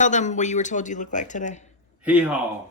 Tell them what you were told you look like today. Hee haw.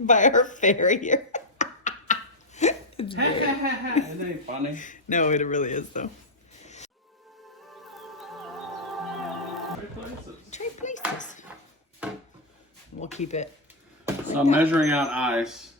By our farrier. It ain't funny. No, it really is though. Trade places. We'll keep it. So I'm measuring out ice.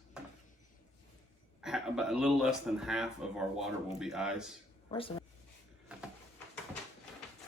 About a little less than half of our water will be ice. Where's the...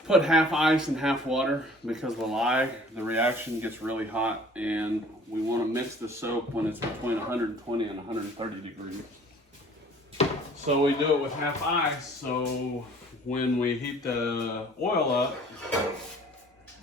Put half ice and half water because the lye, the reaction gets really hot, and we want to mix the soap when it's between 120 and 130 degrees. So we do it with half ice, so when we heat the oil up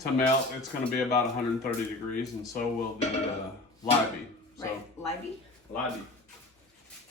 to melt, it's going to be about 130 degrees, and so will the lye be. So, right, Libby? Lye.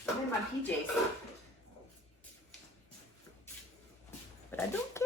I'm in my PJs. But I don't care.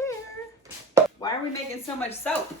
Why are we making so much soap?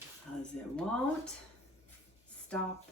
Because it won't stop.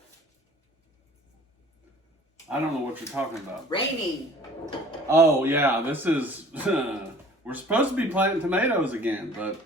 I don't know what you're talking about. Raining. Oh, yeah, this is... we're supposed to be planting tomatoes again, but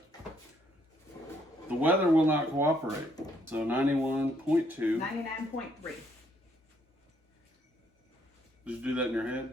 the weather will not cooperate. So 91.2. 99.3. Did you do that in your head?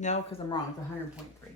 No, because I'm wrong. It's 100.3.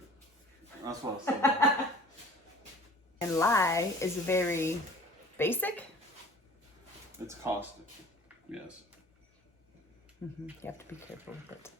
That's what I said. And lye is very basic. It's caustic. Yes. You have to be careful with it.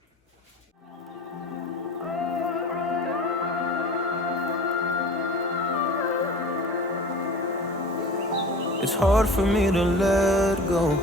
It's hard for me to let go,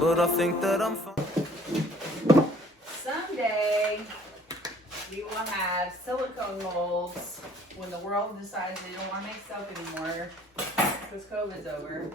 but I think that I'm fine. Someday we will have silicone molds when the world decides they don't want to make soap anymore because COVID's over,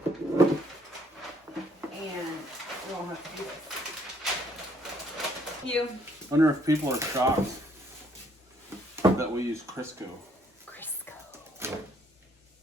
and we won't have to do this. You. I wonder if people are shocked that we use Crisco. Crisco.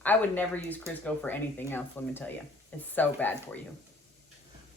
I would never use Crisco for anything else, let me tell you. It's so bad for you.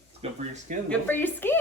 It's good for your skin. Good though. for your skin.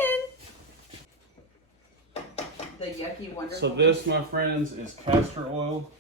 The yucky wonderful. So this, my friends, is castor oil.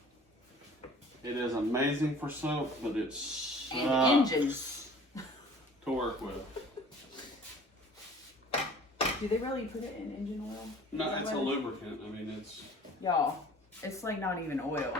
It is amazing for soap, but it's and engines to work with. Do they really put it in engine oil? No, it's a lubricant. I mean, it's... Y'all, it's like not even oil.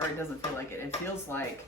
Or it doesn't feel like it. It feels like...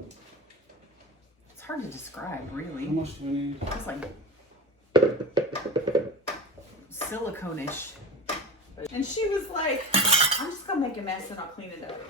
It's hard to describe, really. How much do we need? It's like... silicone-ish. And she was like, I'm just gonna make a mess and I'll clean it up.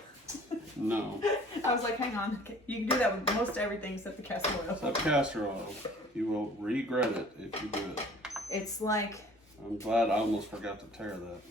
No. I was like, hang on. You can do that with most everything except the castor oil. Except castor oil. You will regret it if you do it. It's like... I'm glad I almost forgot to tear that.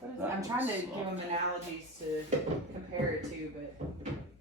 What is That I'm trying to one give them analogies to compare it to, but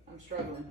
I'm struggling.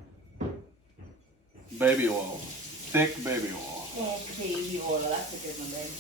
Baby oil. Thick baby oil. Oh, baby oil. That's a good one, babe.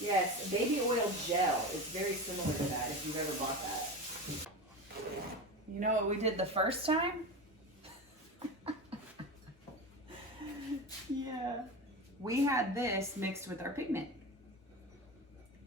Yes, baby oil gel is very similar to that if you've ever bought that. You know what we did the first time? Yeah. We had this mixed with our pigment.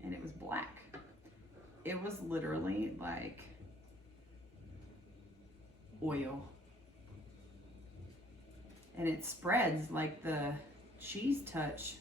And it was black. It was literally like oil. And it spreads like the cheese touch.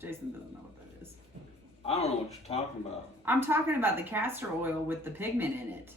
Jason doesn't know what that is. I don't know what you're talking about. I'm talking about the castor oil with the pigment in it.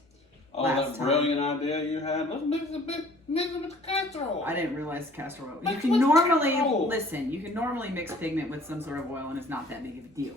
Oh, that brilliant idea you had. Let's mix it with the castor oil. I didn't realize castor oil. You Mix can with normally, castor oil. listen, you can normally mix pigment with some sort of oil and it's not that big of a deal.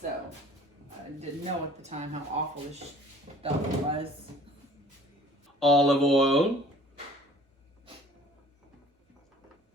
So, I didn't know at the time how awful this stuff was. Olive oil.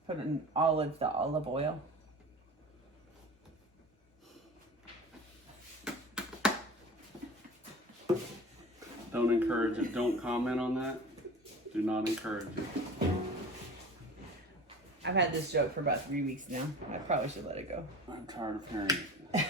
Put in the olive oil. Don't encourage it. Don't comment on that. Do not encourage it. I've had this joke for about 3 weeks now. I probably should let it go. I'm tired of hearing it.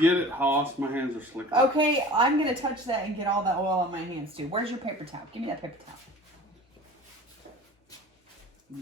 Get it, Hoss. My hands are slick. Okay, I'm going to touch that and get all that oil on my hands too. Where's your paper towel? Give me that paper towel.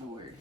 Lord.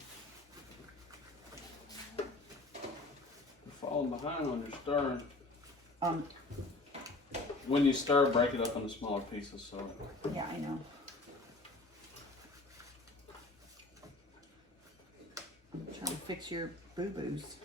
falling behind on your stirring. Um, When you stir, break it up into smaller pieces. So. yeah, I know. I'm trying to fix your boo-boos.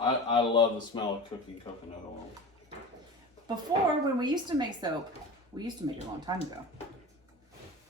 I love the smell of cooking coconut oil. Before, when we used to make soap, we used to make it a long time ago.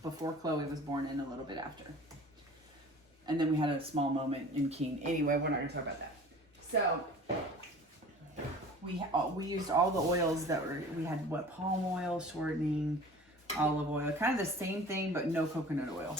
Before Chloe was born and a little bit after. And then we had a small moment in King. Anyway, we're not going to talk about that. So, we used all the oils that we had, what, palm oil, shortening, olive oil. Kind of the same thing, but no coconut oil.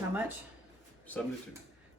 How much? 72.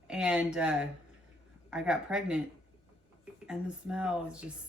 And I got pregnant, and the smell was just,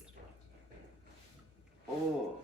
oh.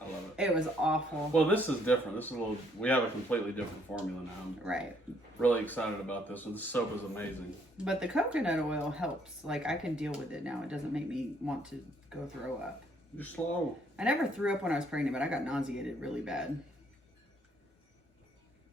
I love it. It was awful. Well, this is different. This is we have a completely different formula now. I'm Right. really excited about this. And the soap is amazing. But the coconut oil helps. Like, I can deal with it now. It doesn't make me want to go throw up. You're slow. I never threw up when I was pregnant, but I got nauseated really bad.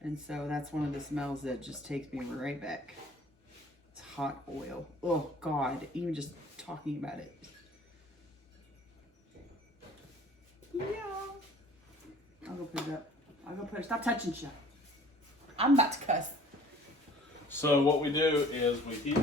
And so that's one of the smells that just takes me right back. It's hot oil. Oh, God. Even just talking about it. Yeah. I'll go put it up. I'll go put it. Stop touching shit. I'm about to cuss. So what we do is we heat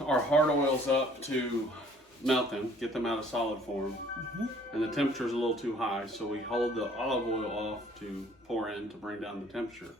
our hard oils up to melt them, get them out of solid form. And the temperature is a little too high, so we hold the olive oil off to pour in to bring down the temperature.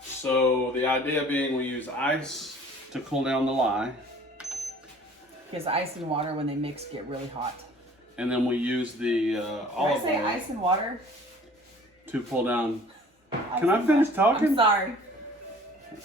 So the idea being we use ice to cool down the lye. Because ice and water, when they mix, get really hot. And then we use the olive Did I say oil ice and water? to pull down. Can I finish talking? I'm sorry.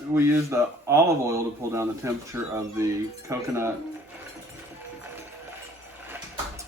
We use the olive oil to pull down the temperature of the coconut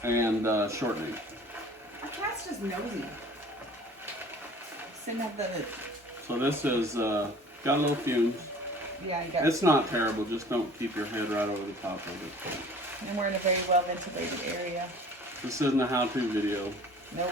and shortening. My cat's just nosy. Send up the. So this is got a little fumes. Yeah, you got. It's not terrible. Just don't keep your head right over the top of it. And we're in a very well ventilated area. This isn't a how-to video. Nope.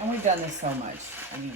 And we've done this so much. I mean,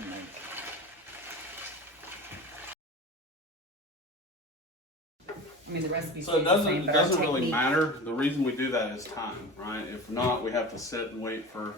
the recipe. So it doesn't really matter. The reason we do that is time, right? If not, we have to sit and wait for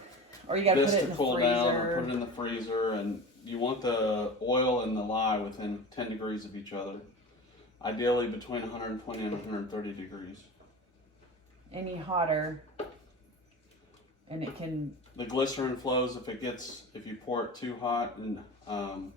or you gotta this put it to in the cool freezer. down, or put it in the freezer. And you want the oil and the lye within 10 degrees of each other. Ideally between 120 and 130 degrees. Any hotter, and it can. The glycerin flows if you pour it too hot, and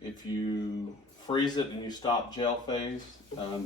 if you freeze it and you stop gel phase,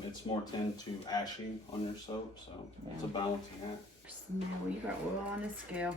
it's more tend to ashy on your soap. So it's a balancing act. No, you got oil on this scale.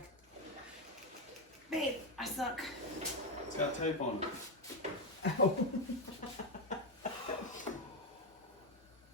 Babe, I suck. It's got tape on it. Oh.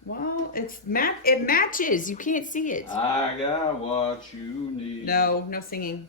Well, it matches. You can't see it. I got what you need. No singing.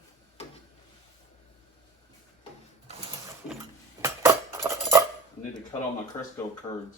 I need to cut all my Crisco curds.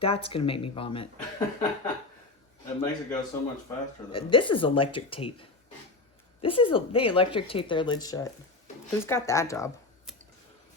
That's gonna make me vomit. It makes it go so much faster though. This is electric tape. They electric tape their lid shut. Who's got that job?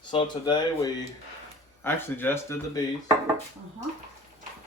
So today we actually just did the bees. Uh-huh.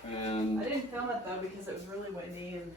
And I didn't film it though because it was really windy and.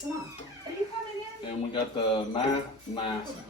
Come on. Are you coming in? and we got the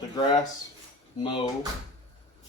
the grass mow.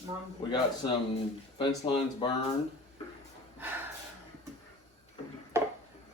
Mom. We got some fence lines burned.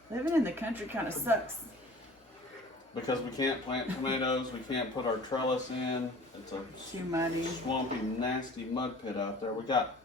Living in the country kind of sucks. Because we can't plant tomatoes, we can't put our trellis in. It's a Too muddy. swampy, nasty mud pit out there. We got,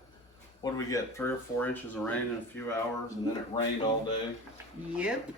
what did we get, 3 or 4 inches of rain in a few hours, and then it rained all day. Yep.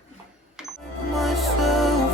Myself,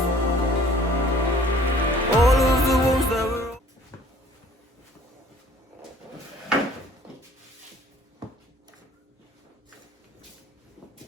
all of the ones that were.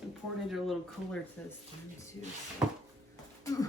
We poured it a little cooler this time too. So.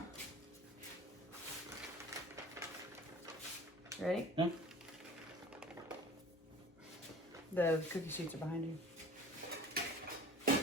Ready? Yeah. The cookie sheets are behind you.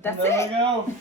That's There we it. go.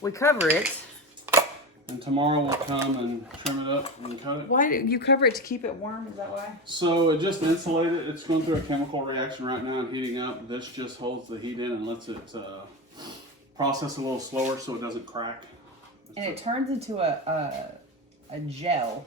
We cover it. Until tomorrow we'll come and trim it up and cut it. Why do you cover it to keep it warm? Is that why? So it just insulated. It's going through a chemical reaction right now and heating up. This just holds the heat in and lets it process a little slower so it doesn't crack. And it turns into a gel.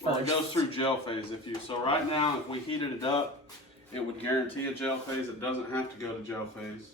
Well, it goes through gel phase. So right now, if we heated it up, it would guarantee a gel phase. It doesn't have to go to gel phase.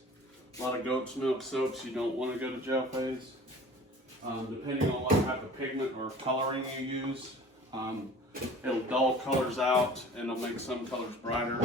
A lot of goat's milk soaps, you don't want to go to gel phase. Depending on what type of pigment or coloring you use, it'll dull colors out and it'll make some colors brighter.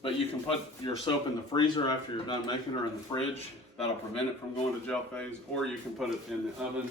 But you can put your soap in the freezer after you're done making it, or in the fridge. That'll prevent it from going to gel phase. Or you can put it in the oven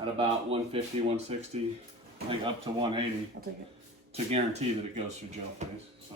at about 150, 160, I think up to 180. I'll take it. To guarantee that it goes through gel phase. So.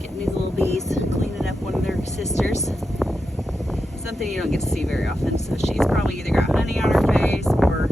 Getting these little bees, cleaning up one of their sisters. Something you don't get to see very often. So she's probably either got honey on her face or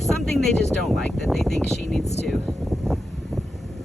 something they just don't like that they think she needs to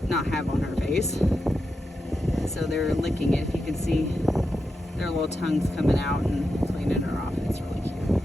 not have on her face. So they're licking it. If you can see their little tongues coming out and cleaning her off. It's really cute.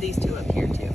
These two up here too.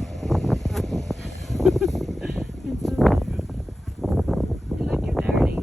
It's so cute. Look, you're dirty.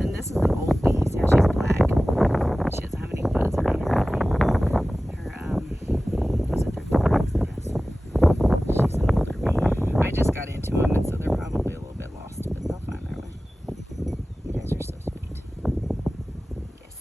And this is an old bee. See how she's black? She doesn't have any fuzz around her. Was it their thorax, I guess? She's an older bee. I just got into them, and so they're probably a little bit lost, but they'll find their way. You guys are so sweet. Yes.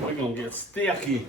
We're gonna get sticky.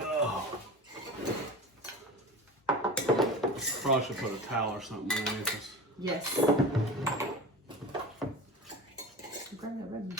Oh. Probably should put a towel or something underneath this. Yes. Grab that red one.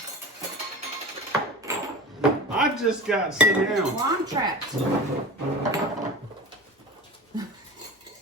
I just got to sit down. Well, I'm trapped.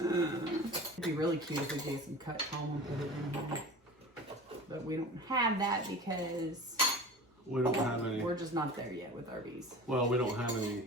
It'd be really cute if we gave some cut comb and put it in here. But we don't have that because We don't have any. we're just not there yet with our bees. Well, we don't have any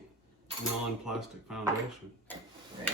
non-plastic foundation. Right.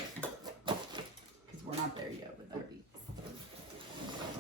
Because we're not there yet with our bees.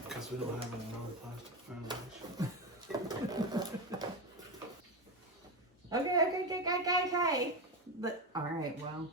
Because we don't have any non-plastic foundation. Okay. But, all right, well.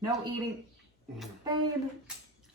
No eating. Babe,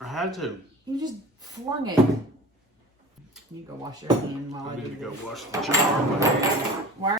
I had to. you just flung it. You go wash your hand while I I do need to go this. wash the jar. Why?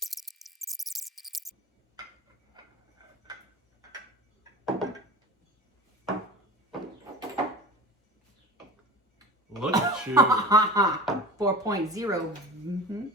Look at you. 4.0. Mm-hmm.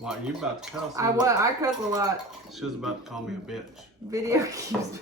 Wow, you about to cuss. I cuss a lot. She was about to call me a bitch. Video keeps.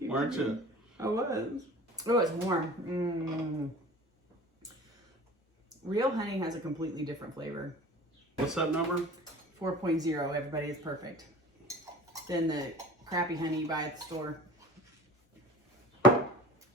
Weren't you? I was. Oh, it's warm. Real honey has a completely different flavor. What's that number? 4.0. Everybody is perfect. Than the crappy honey you buy at the store.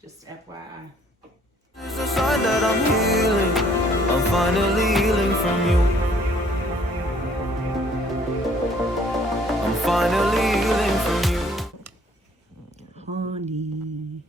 Just FYI. It's a sign that I'm healing. I'm finally healing from you. I'm finally healing from you. Honey.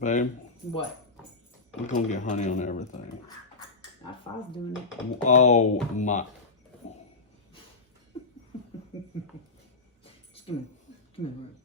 Babe, What? we're going to get honey on everything. Not if I was doing it. Oh, my. Just give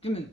me.